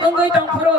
bungui tong pro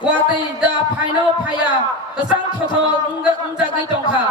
wati da phaino phaya kasang thotho ungja gai tong kha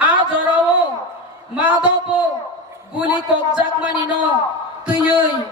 a jorao madobo guli kok jakmani no tuyui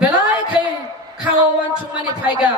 belai khai khawan chungmani phaiga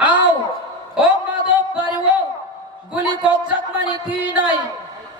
au o madob bariwo guli kok jakmani tuinai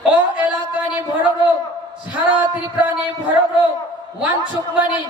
o elakani bhorogo sara triprani bhorogo wanchukmani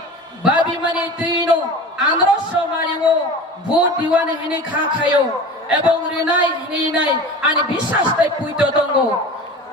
babi mani tuino androsho mariwo vote দিওয়ানে হিনি খা খায়ো এবং Rinnai হিনি নাই আনি বিশ্বাস তাই পুইতো দঙ্গো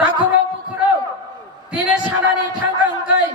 তাখরো পুখরো তিনে সানানি থাঙ্গাঙ্গাই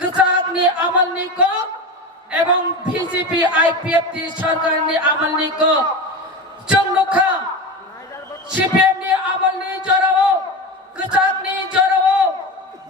গজাগনি আমলনি কো এবং বিজেপি আইপিএফটি সরকারনি আমলনি কো চংলুখা সিপিএমনি আমলনি জরাও গজাগনি জরাও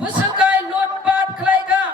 বুসকাই লুটপাট খাইগা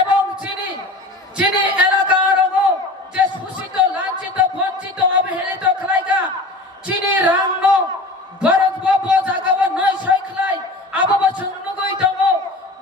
এবং চিনি চিনি এলাকার যে শোষিত লাঞ্ছিত বঞ্চিত অবহেলিত খাইগা চিনি রাঙ্গ বরদ বব জাগাও নয় ছয় খাই আবাবা চুংনুগই দङ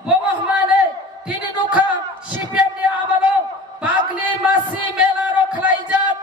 বমহমানে তিনি নুখা সিপিএম নি আবালো পাগলি মাসি মেলা রখলাইজাত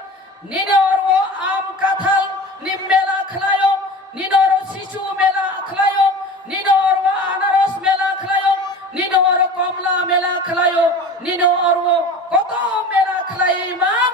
নিনর ও আম কাঁঠাল নি মেলা খলায়ো নিনর শিশু মেলা খলায়ো নিনর ও আনারস মেলা খলায়ো নিনর কমলা মেলা খলায়ো নিনর ও কত মেলা খলাইমান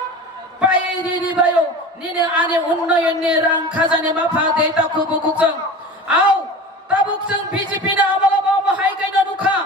পাইরি বায়ো নিনে আনে উন্নয়নে রাং খাজানে মাফা দেতা খুব কুকং আও তাবুক जों বিজেপি না আমলা বাও হাই গাইনা নুখা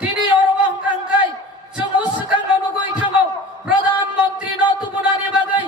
তিনি অরবাং কাঙ্গাই जों উসকাং নুগই থাঙ্গো প্রধানমন্ত্রী ন তুবুনানি বাগৈ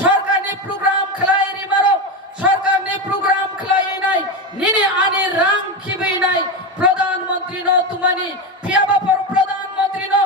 সরকারনি প্রোগ্রাম খলাইরি মারো সরকারনি প্রোগ্রাম খলাই নাই নিনে আনে রাং খিবই নাই প্রধানমন্ত্রী ন তুমানি ফিয়াবা পর প্রধানমন্ত্রী ন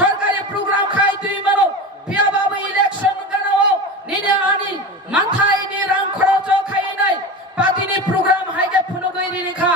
সরকারি প্রোগ্রাম খাই তুই মারো ফিয়াবা ইলেকশন গানাও নিনে আনি মাথায় নি রাং খরচ খাই নাই পাতিনি প্রোগ্রাম হাইগে ফুনগই রিখা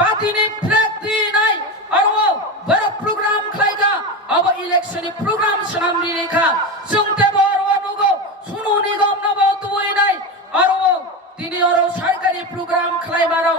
পাতিনি ফ্ল্যাগ দি নাই আর ও বড় প্রোগ্রাম খাইগা अब ইলেকশন প্রোগ্রাম সাম রিখা সুংতে বড় অনুগো শুনু নিগম নব তুই নাই আর ও তিনি আর সরকারি প্রোগ্রাম খাই মারো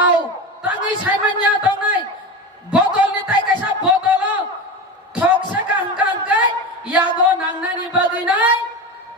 আও তাঙ্গি সাইমানিয়া দং নাই বদল নি তাই কাইসা বদল থক সেকা হাঙ্গাঙ্গাই ইয়াগো নাংনানি বাগৈ নাই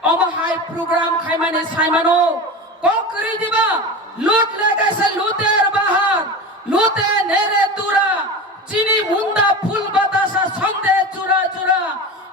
अब हाई प्रोग्राम खाइमाने साइमानो कोकरी दिबा लूट लेगासे लूटेर बाहर लूटे नेरे तुरा चिनी मुंदा फुल बतासा संदे चुरा चुरा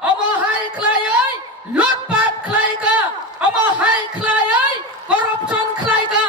अब हाई खलायै लूटपाट खलायगा अब हाई खलायै करप्शन खलायगा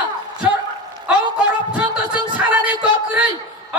अब करप्शन तो जों सानानि कोकरी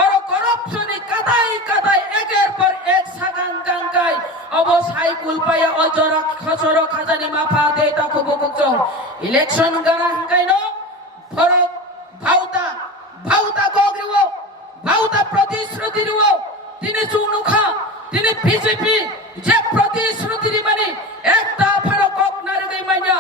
और करप्शन कदाई कदाई एकेर पर एक सागांगांगाई अब साइकुल पाया अजरा खसरो खाजानि माफा देता खुब कुकजों इलेक्शन गाना हंगाइनो फरक भाउता भाउता गोग्रिवो भाउता प्रतिश्रुति रिवो तिनी चुंगनुखा तिनी बीजेपी जे प्रतिश्रुति रिमानि एकटा फारो कक नारगै माइना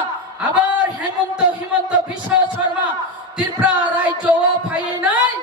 आबार हिमंत विश्व शर्मा त्रिपुरा राज्य फाइनाय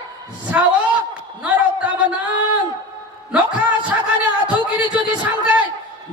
सावो नरक दामनां नखा सागाने आथुगिरि जदि सांगाय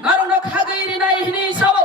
नरनो खागैरि नाय हिनि सावो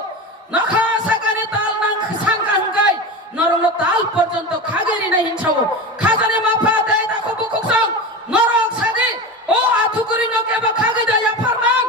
नखा सागाने ताल नां सांगा हंगाय नरनो ताल पर्यंत खागैरि नाय हिनसावो खाजाने माफा दे दाखो बुकुसं नरक सागे ओ आथुगिरि नकेबा खागै दाया फारमान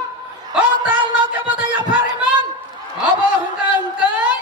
ओ ताल नकेबा दाया फारिमान अब हंगा हंगाय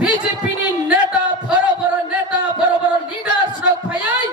बीजेपी नि नेता बरोबर लिडार स्रक फायै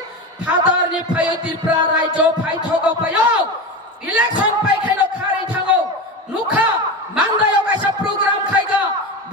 फादार नि फायै त्रिपुरा राज्य फाइ थगो फायो इलेक्शन पाइ खाइनो खारै थांगो नुखा मांगायो कैसा प्रोग्राम खाएगा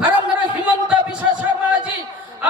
भरमगढ़ हिमंत विश्व शर्मा जी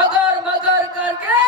अगर मगर करके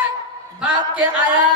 भाग के आया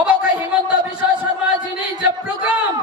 अब का हिमंत विश्व शर्मा जी ने जब प्रोग्राम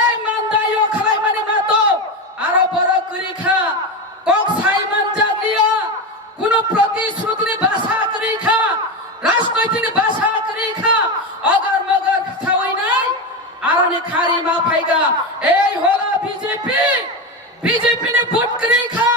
ए मांगायो खलाई माने मातो आरो बरो करी खा कोक साइमन जागलिया कोनो प्रतिश्रुति भाषा करी खा राजनैतिक भाषा करी खा अगर मगर छावै নাই आरने खारी मा फाइगा ए होला बीजेपी ने वोट करी खा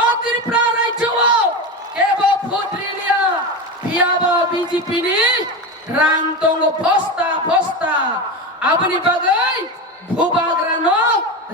ओ त्रिपुरा राज्य केबो वोट रिलिया फियाबा बीजेपी ने रां दङ बस्ता आबनि बागै भुबाग्रानो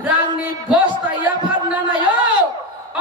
रांनि बस्ता याफारना नायो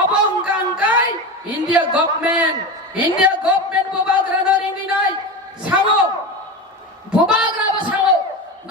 अबंगांगाय इंडिया गवर्नमेंट भुबाग्रानो रिंगि नाय सावो भुबाग्राबो सावो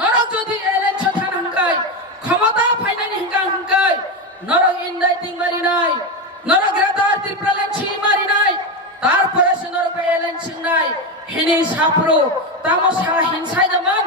नरक जदि इलेक्शन थान हंगाय क्षमता फाइनानि हंगाय नरक इन्डाइटिंग मारिनाय नरक ग्रेटर त्रिपुरा लेन्सी मारिनाय hini sapro tamo sa hinsai jaman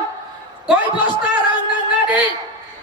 koi bosta rang nang nadi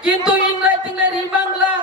kintu inrai tingle rimangla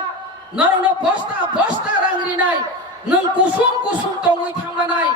norono bosta rang rinai nung kusung tongui thangmanai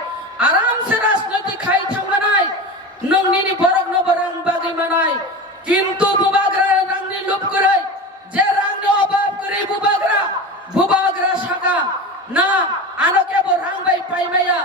aram se rajnaitik khai thangmanai nung nini borok no barang bagaimanai kintu bubagra rangni lup kurai je rangni obab kurai bubagra saka na ano kebo rang bai paimaya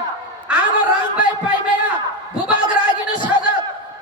ano rang bai paimaya bubagra gini saja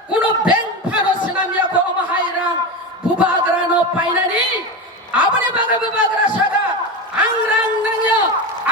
kuno bank phano sinamia ko omahai rang bubagra no painani apni bubagra saka ang rang nangyo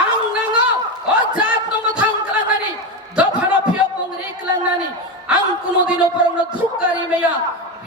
ang nango o jat no mathang klangani dophano phiok bongri klangani ang kuno dino porong no dhukari meya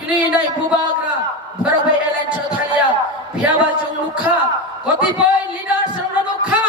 ini nai bubagra barabai elencho thalia phiaba jung lukha kotipoi leader srona lukha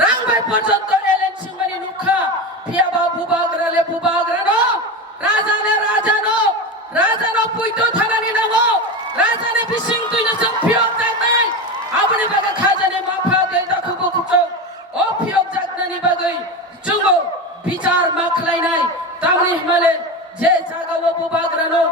rangbai porjonto elencho mani lukha phiaba bubagra le bubagra no raja no puito thanani nango raja ne bising tuina jang phiok jaknai apni baga khajane mapha dei ta khubo khukcho o phiok jaknani bagai jungo bichar makhlainai tamni himale je jaga wo bubagra no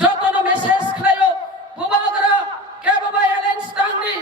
jotono message khlayo bubagra ke baba elen stangni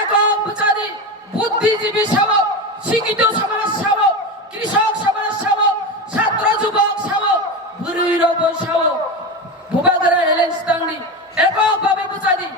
eko buchadi buddhijibi sabo শিক্ষিত সমাজ সাবো কৃষক সমাজ সাবো ছাত্র যুবক সাবো বুড়ি রব সাবো বুবাগরা এলেন স্তাংনি এককভাবে বুঝাদি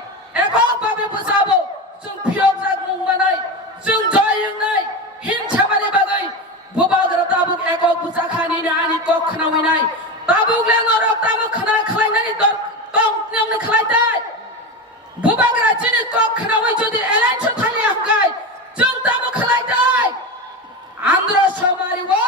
এককভাবে বুঝাবো जों फियक जाग मुंगमानाय जों जयंनाय हिंसामानि बागै बुबागरा ताबुक एकक बुजाखानिनो आनि कक खोनावैनाय ताबुकले नरक ताबुक खोना खलायनानै तंनियावनो खलायदाय बुबागरा जिनि कक खोनावै जुदि एलेनसो थालि हांगाय जों ताबुक खलायदाय आंध्र समारि वो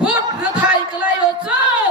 बुट रथाय खलायो जों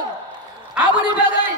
आबुनि बागै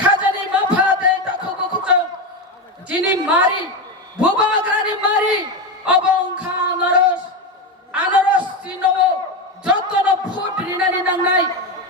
खाजानि माफा दे ताखौबो खुजों जिनि मारि बुबाग्रानि मारि अबंखा आनारस चिनोबो जतनो फुट रिनानि नांनाय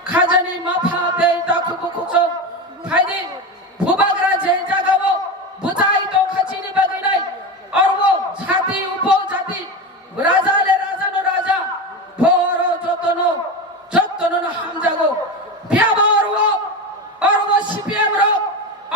खाजानि माफा दे ताखौबो खुजों फायदि बुबाग्रा जे जागावो बुजाय दखाचिनि बागैनाय अरबो जाति उपजाति राजाले राजानो राजा भरो जतनो हामजागो बियाबो अरबो सिपिएम रो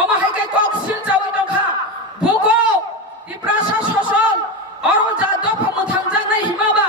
अमाहायके कक्सिल जावै दंखा बुगो दिप्रासा ससन अरबो जादो फमथांजांनाय हिमाबा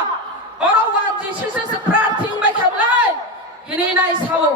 अरबो वानजि सिसस प्रार्थिं बायखाबलाय हिनि नाय सावो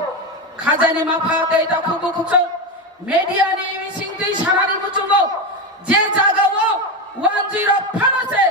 खाजानि माफा दै दाखौबो खुजों मेडियानि मिसिंति सानानि बुजुंगो जे जागावो 10 फानसे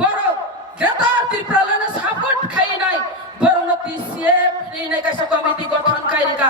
बरो ग्रेटार त्रिपुरालानो सापोर्ट खायनाय बरनो पिसिएम हिनि कायसा कमिटि गठन खायरिका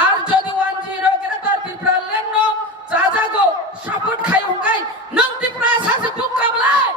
आर जदि 10 ग्रेटार त्रिपुरालानो जाजागो सापोर्ट खायहुंगाय नों त्रिपुरा सासे बुकाबलाय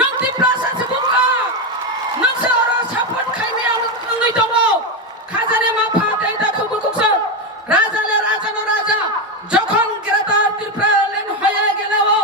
नों त्रिपुरा सासे बुका नोंसो अरो सापोर्ट खायनायाव नोंङै दङ खाजानि माफा दै दाखौबो खुजों राजाले राजानो राजा যখন গ্রেটার ত্রিপুরাল্যান্ড হয়ে গেলেও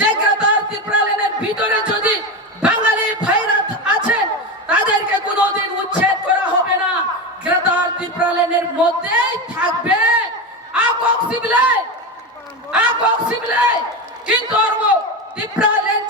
যে গ্রেটার ত্রিপুরাল্যান্ডের ভিতরে যদি বাঙালি ভাইরা আছেন তাদেরকে কোনোদিন উচ্ছেদ করা হবে না গ্রেটার ত্রিপুরাল্যান্ডের মধ্যেই থাকবে আকক সিবলে কিন্তু অর্ব ত্রিপুরাল্যান্ড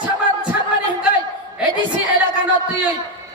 সামানি হিঙ্গাই এডিসি এলাকা নতুই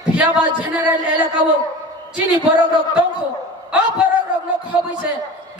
ভিয়াবা জেনারেল এলাকাও চিনি বড়রক দংখ অপররক নক হবইছে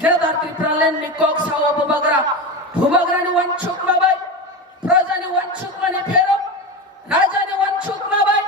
গ্রেটার ত্রিপুরাল্যান্ড नि कक सावो बुबाग्रानि वानचुक माबाय प्रजानि वानचुक माने फेरो राजानि वानचुक माबाय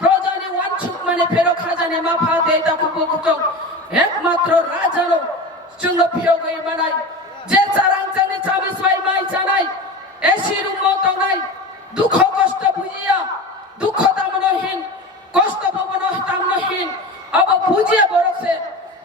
प्रजानि वानचुक माने फेरो खाजानि माफा दे दाखौबो खुजों एकमात्र राजानो जोंनो फियो गय मानाय जे चारां जोंनि चाबिसबाय माय जानाय एसि रुमो दंनाय दुख कष्ट बुजिया दुख दामनहीन कष्ट दामनहीन अब बुजिया बरकसे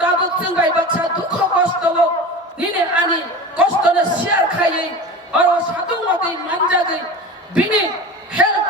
ताबुक जों बाय बाचा दुख कष्टवो निने आनि कष्टनो शेयार खायै अरो सादुं मते मानजागै बिनि हेल्प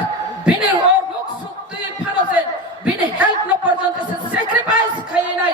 बिनि अरबुक सुक्ति फानसे बिनि हेल्प न पर्यन्त सेक्रिफाइस खायनाय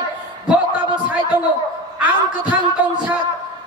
ताबुक साय दङ आं गोथां दंसा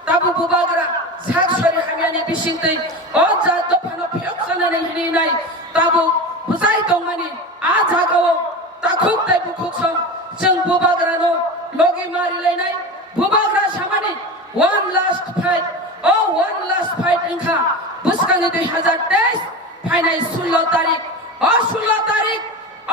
ताबुक बुबाग्रा साकसरि हामियानि बिसिंतै अ जा दफानो फियक जानानै हिनिनाय ताबुक बुजाय दंमानि आ जागाव ताखुक दै बुखुकसं जों बुबाग्रानो लगे मारिलायनाय बुबाग्रा सामानि one last fight इनका बुसकांनि 2023 फाइनाल 16 तारिख 16 तारिख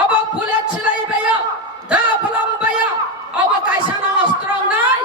अब बुलेट चलाइबाय दा फलमबाय अब कायसाना अस्त्रं नाय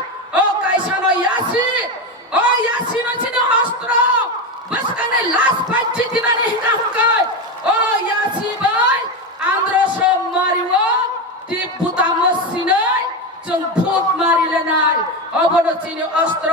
जों भूत मारिलेनाय अबरचिनि अस्त्र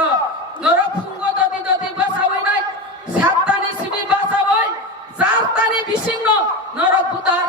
नरफुंग ददि ददि बासावैनाय साततानि सिबि बासावै चारतानि बिसिंनो नरभूतार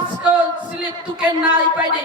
स्लिप तुकेन नाय पाइदे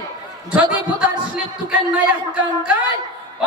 जदि भूतार स्लिप तुकेन नाय हंकांकाय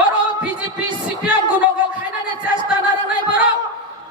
अरो बीजेपी सीपीएम गुनगल खायनानै चेष्टा नारनाय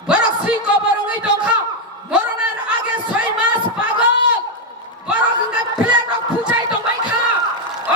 बरक सि कबरङै दंखा मरनार आगे 6 मास पागल बरक हंगा प्लेट अफ फुचाइ दंबायखा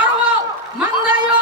अरो मान्दायो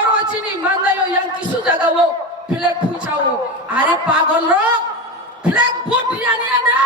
अरो चिनि मान्दायो yang किसु जागावो फ्लेग फुचावो आरे पागल रो फ्लेग बोटिया नि आने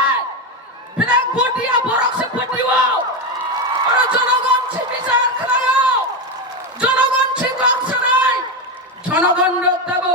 फ्लेग बोटिया बरक से पटिवो अरो जनगण छि বিচার खालायो जनगण छि गंसनाय जनगण रक्ताबो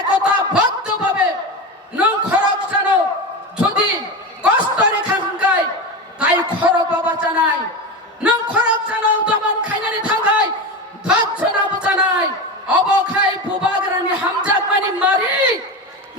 एकता बद्धभाবে नों खरक जानो যদি কষ্ট রেখা হंगाय তাই খরক বাবা জানাই नों खरक जानो दमन खायनानै थांगाय धज्जनाबो जानाय अबखाय बुबाग्रानि हामजागमानि मारि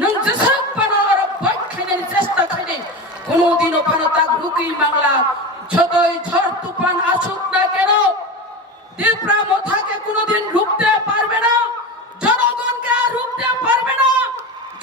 नों जेसेब पानो आरो बट खायनानै চেষ্টা खायदे কোনোদিনও পানো তাক রুকি বাংলা যতই ঝড় তুফান আসুক না কেন দিপরা মাথাকে কোনোদিন রুখতে পারবে না জনগণকে আর রুখতে পারবে না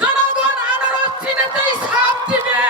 জনগণ আনারস চিনেতেই সাপ দিবে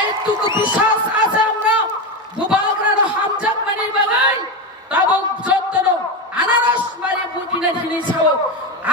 এইটুকু বিশ্বাস আছে আমরা বুবাগ্রানো হামজাগমানির বাগাই তাবক যত্ন আনারস মারি বুটিনে দিনি ছাও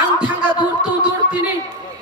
আং থাঙ্গা দূরতিনি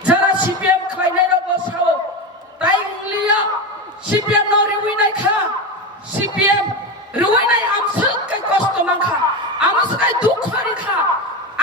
যারা সিপিএম খাইনাইর বসাও তাই ইংলিয়া সিপিএম ন রিউইনাই খা সিপিএম রিউইনাই আমসুকাই কষ্ট মাংখা আমসুকাই দুঃখরি খা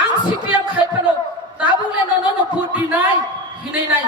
आं सीपीएम खायफानो दाबुले ननो बुद्धि नाय हिनै नाय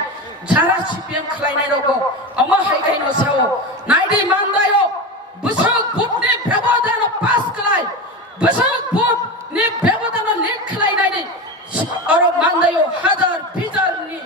जारा सीपीएम खलायनाय रगो अमा हायगायनो सावो नायदि मानदायो बसक बुटनि बेबदानो पास खलाय बसक बुटनि बेबदानो लिड खलायनायनि अरो मानदायो हाजार बिजारनि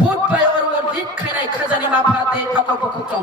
बुट बाय अरो लिड खायनाय खाजानि माफाते थाको बखुचों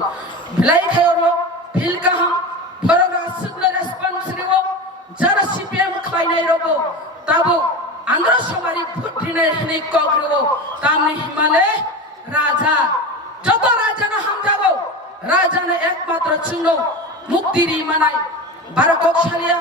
बिलाय खायरो बिल गाहाम फरगा सुग्न रेसपन्सिरिवो जारा सीपीएम खलायनाय रगो ताबो आंध्र समारी फुटिने हिनै कग्रबो तामनि हिमालय राजा जत राजा न हामजाबो राजा न एकमात्र चिनो मुक्तिरि मानाय बारकक सालिया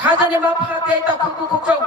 खाजानि माफा देता खुकु खुकौ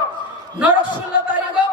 नरक 16 तारिखो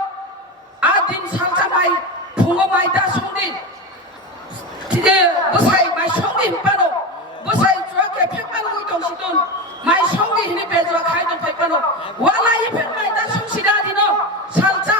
आ दिन सालसा माइ फुङो माइ दा संदि तिदे बसाइ माइ संदि पानो बसाइ जुवाके फेकपानो उइदंसिदुन माइ संदि हिनि बेजुवा खायदो फेकपानो वालाइ फेकमाइ दा संसिदा दिनो सालसा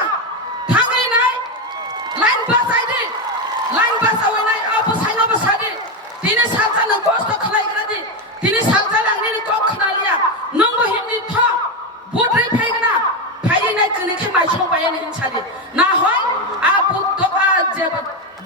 थाङै नाय लाइन बासाइदि लाइन बासावनाय अबसाइनो बसादि दिने सालसा न कष्ट खलायग्रादि दिने सालसा लांनि क खनालिया नंबो हिनि थ बुद्रि फेगना फाइनाय कनेखे माइ संबायनि हिनसादि ना होय आ बुद्दका जेब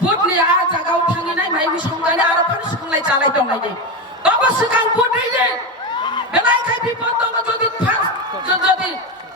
बुद्नि आ जागाव थाङैनाय माइ बिसंगानि आरो फानि संलाय जालाय दंनायदि तब सिगां बुद्रि जे बेलाय खाय बिपद दङ जदि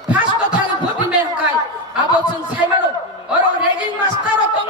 फास्ट थाङै बुद्नि मेहकाय आबो जों साइमानो अरो रेगिं मास्टार दङ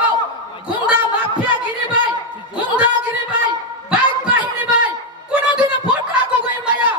गुंडा माफिया गिरिबाय गुंडा गिरिबाय बाइक बाहिनिबाय कोनोदिनो भोट लागो गय माया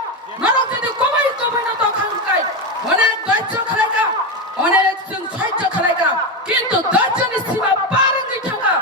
नरक जदि कबाय कबायना दखानकाय अनेक धैर्य खालायगा अनेक जों सह्य खालायगा किन्तु धैर्यनि सीमा पारङै थाङा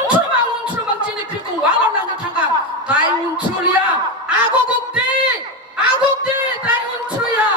उनथ्रुमा चिनि फिकुं वालो नाङै थाङा ताय उनथ्रुलिया आगुगुक्ति ताय उनथ्रुया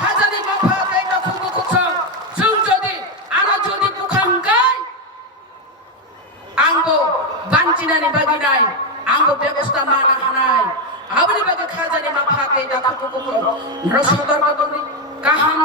खाजानि माफा दायगा खुबु खुखा जों जदि आना जदि बुखांगाय आंबो बान्जिनानि बागिनाय आंबो बेबस्था माना हानाय आबनि बागे खाजानि माफा दायगा खुबु खुखा रसदर दंनि गाहाम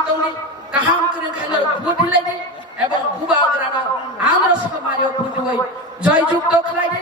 करिन खायनो बुदिलायदि एवं बुबाग्राना आंध्र समारियो बुदिवै जययुक्त खालायदि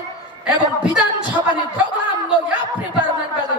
एवं विधानसभानि प्रोग्राम नो या प्रिपेयारमेन्ट बागे